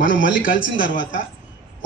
మనం మళ్ళీ కలిసిన తర్వాత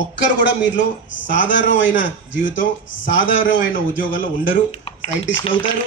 ఒక్కరు కూడా మీలో సాధారణమైన జీవితం, సాధారణమైన ఉద్యోగాల్లో ఉండరు. సైంటిస్టులు అవుతారు,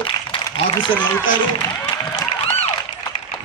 ఆఫీసర్లు అవుతారు,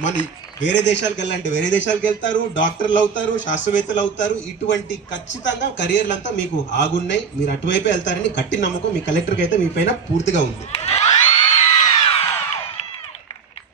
మన వేరే దేశాలకు వెళ్ళాలంటే వేరే దేశాలకు వెళ్తారు, డాక్టర్లు అవుతారు, శాస్త్రవేత్తలు అవుతారు. ఇటువంటి ఖచ్చితంగా కెరియర్లు అంతా మీకు ఆగున్నాయి. మీరు అటువైపే వెళ్తారని గట్టి నమ్మకం మీ కలెక్టర్కి అయితే మీ పైన పూర్తిగా ఉంది.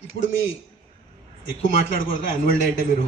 ఇప్పుడు మీ ఎక్కువ మాట్లాడకూడదు. యాన్యువల్ డే అంటే మీరు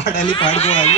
ఆడాలి, పాడుకోవాలి,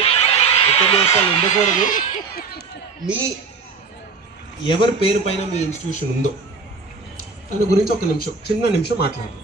ఎక్కువ మోసాలు ఉండకూడదు. మీ ఎవరి పేరు పైన మీ ఇన్స్టిట్యూషన్ ఉందో దాని గురించి ఒక నిమిషం, చిన్న నిమిషం మాట్లాడదాం.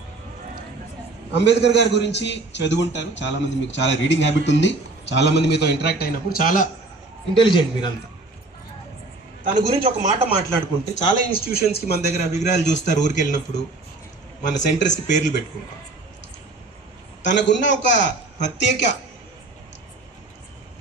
అంబేద్కర్ గారి గురించి చదువుంటారు చాలామంది, మీకు చాలా రీడింగ్ హ్యాబిట్ ఉంది, చాలామంది మీతో ఇంటరాక్ట్ అయినప్పుడు చాలా ఇంటెలిజెంట్ మీరంతా. దాని గురించి ఒక మాట మాట్లాడుకుంటే, చాలా ఇన్స్టిట్యూషన్స్కి మన దగ్గర విగ్రహాలు చూస్తారు, ఊరికి వెళ్ళినప్పుడు మన సెంటర్స్కి పేర్లు పెట్టుకుంటాం. తనకున్న ఒక ప్రత్యేక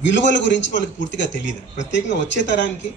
విలువల గురించి మనకు పూర్తిగా తెలియదు, ప్రత్యేకంగా వచ్చే తరానికి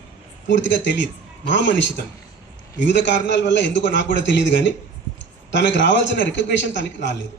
పూర్తిగా తెలియదు. మనిషి తను వివిధ కారణాల వల్ల ఎందుకో నాకు కూడా తెలియదు, కానీ తనకు రావాల్సిన రికగ్నిషన్ తనకి రాలేదు.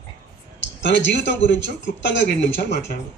తన జీవితం గురించి క్లుప్తంగా 2 నిమిషాలు మాట్లాడదాం.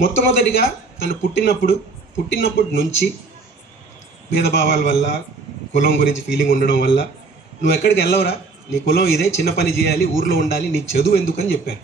మొట్టమొదటిగా తను పుట్టినప్పటి నుంచి భేదభావాల వల్ల, కులం గురించి ఫీలింగ్ ఉండడం వల్ల, నువ్వు ఎక్కడికి వెళ్ళవరా, నీ కులం ఇదే, చిన్న పని చేయాలి, ఊర్లో ఉండాలి, నీకు చదువు ఎందుకని చెప్పారు.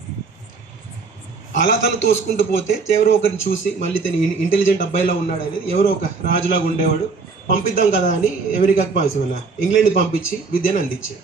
అలా తను తోసుకుంటూ పోతే ఎవరో ఒకరిని చూసి మళ్ళీ తను ఇంటెలిజెంట్ అబ్బాయిలా ఉన్నాడు అనేది, ఎవరో ఒక రాజులాగా ఉండేవాడు, పంపిద్దాం కదా అని అమెరికాకి ఇంగ్లాండ్కి పంపించి విద్యను అందించాడు.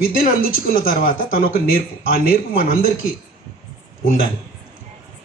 విద్యను అందించుకున్న తర్వాత తను ఒక నేర్పు, ఆ నేర్పు మనందరికీ ఉండాలి.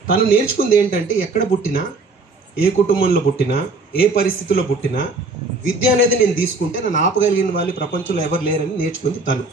తను నేర్చుకుంది ఏంటంటే, ఎక్కడ పుట్టినా, ఏ కుటుంబంలో పుట్టినా, ఏ పరిస్థితుల్లో పుట్టినా విద్య అనేది నేను తీసుకుంటే నన్ను ఆపగలిగిన వాళ్ళు ప్రపంచంలో ఎవరు లేరని నేర్చుకుంది తను.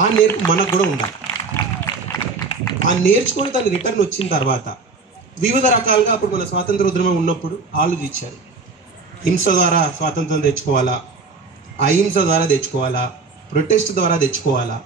ఆ నేర్పు మనకు కూడా ఉండాలి. ఆ నేర్చుకొని తను రిటర్న్ వచ్చిన తర్వాత వివిధ రకాలుగా, అప్పుడు మన స్వాతంత్ర ఉద్యమం ఉన్నప్పుడు ఆలోచించారు. హింస ద్వారా స్వాతంత్రం తెచ్చుకోవాలా, అహింస ద్వారా తెచ్చుకోవాలా, ప్రొటెస్ట్ ద్వారా తెచ్చుకోవాలా?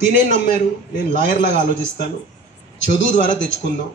తినేం నమ్మారు, నేను లాయర్ లాగా ఆలోచిస్తాను, చదువు ద్వారా తెచ్చుకుందాం.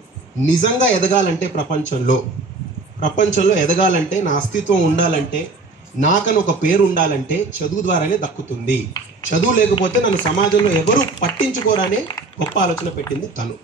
నిజంగా ఎదగాలంటే ప్రపంచంలో ఎదగాలంటే, నా అస్తిత్వం ఉండాలంటే, నాకని ఒక పేరు ఉండాలంటే చదువు ద్వారానే దక్కుతుంది. చదువు లేకపోతే నన్ను సమాజంలో ఎవరు పట్టించుకోరనే గొప్ప ఆలోచన పెట్టింది తను.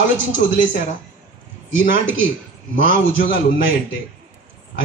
ఆలోచించి వదిలేశారా? ఈనాటికి మా ఉద్యోగాలు ఉన్నాయంటే,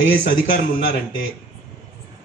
ఐఏఎస్ అధికారులు ఉన్నారంటే,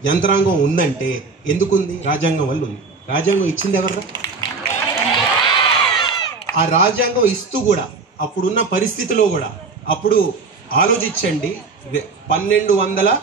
యంత్రాంగం ఉందంటే ఎందుకుంది? రాజ్యాంగం వల్ల ఉంది. రాజ్యాంగం ఇచ్చింది ఎవర్రా? ఆ రాజ్యాంగం ఇస్తూ కూడా, అప్పుడున్న పరిస్థితిలో కూడా, అప్పుడు ఆలోచించండి, 1260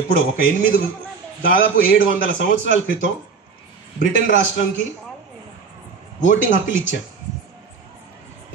ఎప్పుడో ఒక 8 దాదాపు 700 సంవత్సరాల క్రితం బ్రిటన్ రాష్ట్రంకి ఓటింగ్ హక్కులు ఇచ్చారు.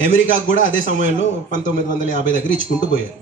అమెరికాకు కూడా అదే సమయంలో 1950 దగ్గర ఇచ్చుకుంటూ పోయారు.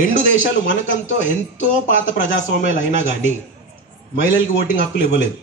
2 దేశాలు మనకంతో ఎంతో పాత ప్రజాస్వామ్యాలు అయినా కానీ మహిళలకి ఓటింగ్ హక్కులు ఇవ్వలేదు.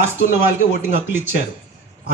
ఆస్తున్న వాళ్ళకి ఓటింగ్ హక్కులు ఇచ్చారు.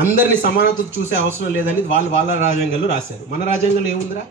అందరినీ సమానత చూసే అవసరం లేదని వాళ్ళ రాజ్యాంగంలో రాశారు. మన రాజ్యాంగంలో ఏముందిరా?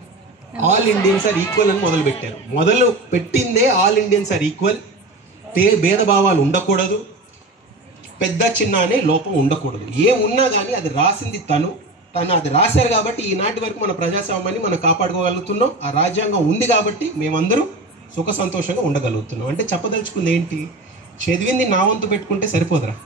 ఆల్ ఇండియన్స్ ఆర్ ఈక్వల్ అని మొదలుపెట్టారు. మొదలు పెట్టిందే ఆల్ ఇండియన్స్ ఆర్ ఈక్వల్. భేదభావాలు ఉండకూడదు, పెద్ద చిన్న అనే లోపం ఉండకూడదు. ఏమున్నా కానీ అది రాసింది తను అది రాశారు కాబట్టి ఈనాటి వరకు మన ప్రజాస్వామ్యాన్ని మనం కాపాడుకోగలుగుతున్నాం. ఆ రాజ్యాంగం ఉంది కాబట్టి మేమందరూ సుఖ సంతోషంగా ఉండగలుగుతున్నాం. అంటే చెప్పదలుచుకుంది ఏంటి? చదివింది నా వంతు పెట్టుకుంటే సరిపోదురా,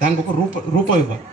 దానికి ఒక రూపం ఇవ్వాలి.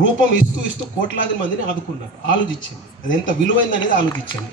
రూపం ఇస్తూ కోట్లాది మందిని ఆదుకున్నారు. ఆలోచించండి, అది ఎంత విలువైంది అనేది ఆలోచించండి.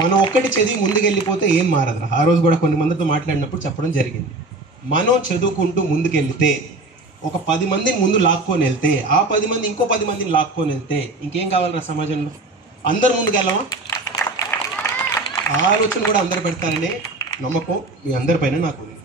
మనం ఒక్కటి చదివి ముందుకెళ్ళిపోతే ఏం మారదురా. ఆ రోజు కూడా కొన్ని మందితో మాట్లాడినప్పుడు చెప్పడం జరిగింది. మనం చదువుకుంటూ ముందుకెళ్తే, ఒక 10 మందిని ముందు లాక్కొని వెళ్తే, ఆ 10 మంది ఇంకో 10 మందిని లాక్కొని వెళ్తే ఇంకేం కావాలన్నా సమాజంలో? అందరు ముందుకెళ్ళవా? ఆలోచన కూడా అందరు పెడతారనే నమ్మకం మీ అందరిపైన నాకు ఉంది.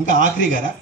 ఇంకా ఆఖరి గారా,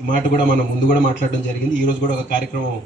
ఈ మాట కూడా మనం ముందు కూడా మాట్లాడడం జరిగింది. ఈరోజు కూడా ఒక కార్యక్రమం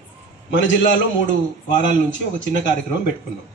మన జిల్లాలో 3 వారాల నుంచి ఒక చిన్న కార్యక్రమం పెట్టుకున్నాం.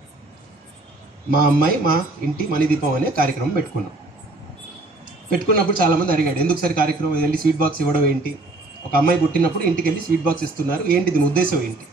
మా అమ్మాయి మా ఇంటి మణిదీపం అనే కార్యక్రమం పెట్టుకున్నప్పుడు చాలామంది అడిగాడు, ఎందుకు సరే కార్యక్రమం వెళ్ళి స్వీట్ బాక్స్ ఇవ్వడం ఏంటి? ఒక అమ్మాయి పుట్టినప్పుడు ఇంటికి వెళ్ళి స్వీట్ బాక్స్ ఇస్తున్నారు, ఏంటి దీని ఉద్దేశం ఏంటి?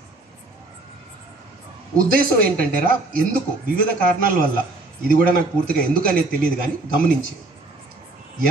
ఉద్దేశం ఏంటంటేరా, ఎందుకు వివిధ కారణాల వల్ల, ఇది కూడా నాకు పూర్తిగా ఎందుకు అనేది తెలియదు కానీ గమనించి,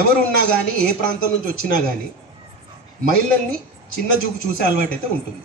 ఎవరున్నా కానీ ఏ ప్రాంతం నుంచి వచ్చినా కానీ మహిళల్ని చిన్న చూపు చూసే అలవాటు అయితే ఉంటుంది.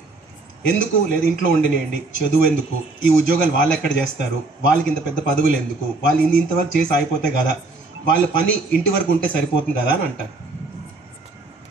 ఎందుకు లేదు, ఇంట్లో ఉండినేయండి, చదువు ఎందుకు, ఈ ఉద్యోగాలు వాళ్ళు ఎక్కడ చేస్తారు, వాళ్ళకి ఇంత పెద్ద పదవులు ఎందుకు, వాళ్ళు ఇంతవరకు చేసి అయిపోతే కదా, వాళ్ళ పని ఇంటి వరకు ఉంటే సరిపోతుంది కదా అని అంటారు.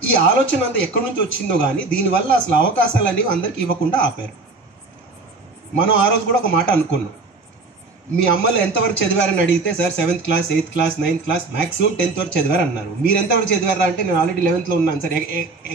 ఈ ఆలోచన అంతా ఎక్కడి నుంచి వచ్చిందో కానీ దీనివల్ల అసలు అవకాశాలు అనేవి అందరికీ ఇవ్వకుండా ఆపారు. మనం ఆ రోజు కూడా ఒక మాట అనుకున్నాం, మీ అమ్మలు ఎంతవరకు చదివారని అడిగితే sir 7th class 8th class 9th class maximum 10th వరకు చదివారు అన్నారు. మీరు ఎంతవరకు చదివారా అంటే నేను ఆల్రెడీ 11th ఉన్నాను సార్.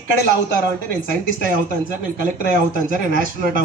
ఎక్కడెలా అవుతారో అంటే నేను సైంటిస్ట్ అయ్యి అవుతాను సార్, నేను కలెక్టర్ అయ్యి అవుతాను సార్, నేను ఆస్ట్రోనాట్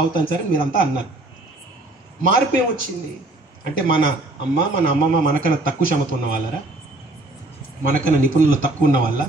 అవుతాను సార్ మీరంతా అన్నారు. మార్పు ఏమొచ్చింది అంటే మన అమ్మ మన అమ్మమ్మ మనకన్నా తక్కువ క్షమత ఉన్న వాళ్ళరా, మనకన్నా నిపుణులు తక్కువ ఉన్న వాళ్ళ,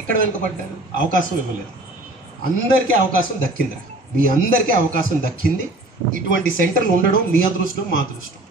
ఎక్కడ వెనుకబడ్డారు? అవకాశం ఇవ్వలేదు. అందరికీ అవకాశం దక్కిందిరా, మీ అందరికీ అవకాశం దక్కింది. ఇటువంటి సెంటర్లు ఉండడం మీ అదృష్టం మా అదృష్టం.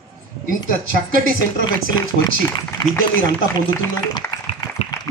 ఇంత చక్కటి సెంటర్ ఆఫ్ ఎక్సలెన్స్ వచ్చి విద్య మీరంతా పొందుతున్నారు.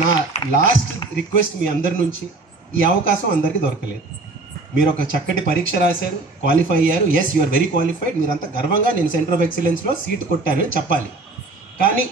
నా లాస్ట్ రిక్వెస్ట్ మీ అందరి నుంచి, ఈ అవకాశం అందరికీ దొరకలేదు. మీరు ఒక చక్కటి పరీక్ష రాశారు, క్వాలిఫై అయ్యారు. Yes, you are very qualified. మీరంతా గర్వంగా నేను సెంటర్ ఆఫ్ ఎక్సలెన్స్లో సీటు కొట్టానని చెప్పాలి. కానీ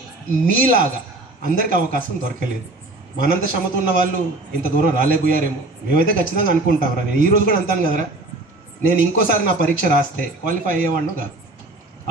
మీలాగా అందరికీ అవకాశం దొరకలేదు. మనంత క్షమత ఉన్న వాళ్ళు ఇంత దూరం రాలేకపోయారేమో. మేమైతే ఖచ్చితంగా అనుకుంటాం రా. నేను ఈరోజు కూడా అంటాను కదరా, నేను ఇంకోసారి నా పరీక్ష రాస్తే క్వాలిఫై అయ్యేవాడినో కాదు.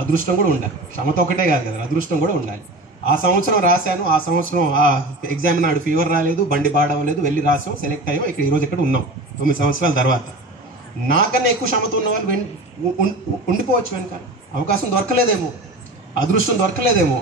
అదృష్టం కూడా ఉండాలి, క్షమత ఒకటే కాదు కదా, అదృష్టం కూడా ఉండాలి. ఆ సంవత్సరం రాశాను, ఆ సంవత్సరం ఆ ఎగ్జామ్ నాడు ఫీవర్ రాలేదు, బండి బాడవలేదు, వెళ్ళి రాసాం, సెలెక్ట్ అయ్యాం, ఇక్కడ ఈరోజు ఇక్కడ ఉన్నాం 9 సంవత్సరాల తర్వాత. నాకన్నా ఎక్కువ క్షమత ఉన్న వాళ్ళు ఉండిపోవచ్చు వెనుక. అవకాశం దొరకలేదేమో, అదృష్టం దొరకలేదేమో,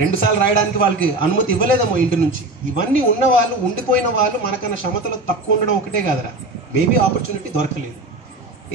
2 సార్లు రాయడానికి వాళ్ళకి అనుమతి ఇవ్వలేదేమో ఇంటి నుంచి. ఇవన్నీ ఉన్న వాళ్ళు, ఉండిపోయిన వాళ్ళు మనకన్నా క్షమతలో తక్కువ ఉండడం ఒకటే కాదురా, మేబీ ఆపర్చునిటీ దొరకలేదు.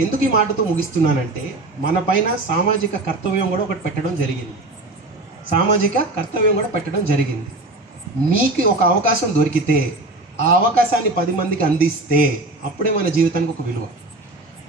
ఎందుకు ఈ మాటతో ముగిస్తున్నానంటే, మన పైన సామాజిక కర్తవ్యం కూడా ఒకటి పెట్టడం జరిగింది. మీకు ఒక అవకాశం దొరికితే ఆ అవకాశాన్ని 10 మందికి అందిస్తే అప్పుడే మన జీవితానికి ఒక విలువ.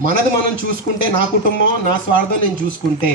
మనది మనం చూసుకుంటే, నా కుటుంబం నా స్వార్థం నేను చూసుకుంటే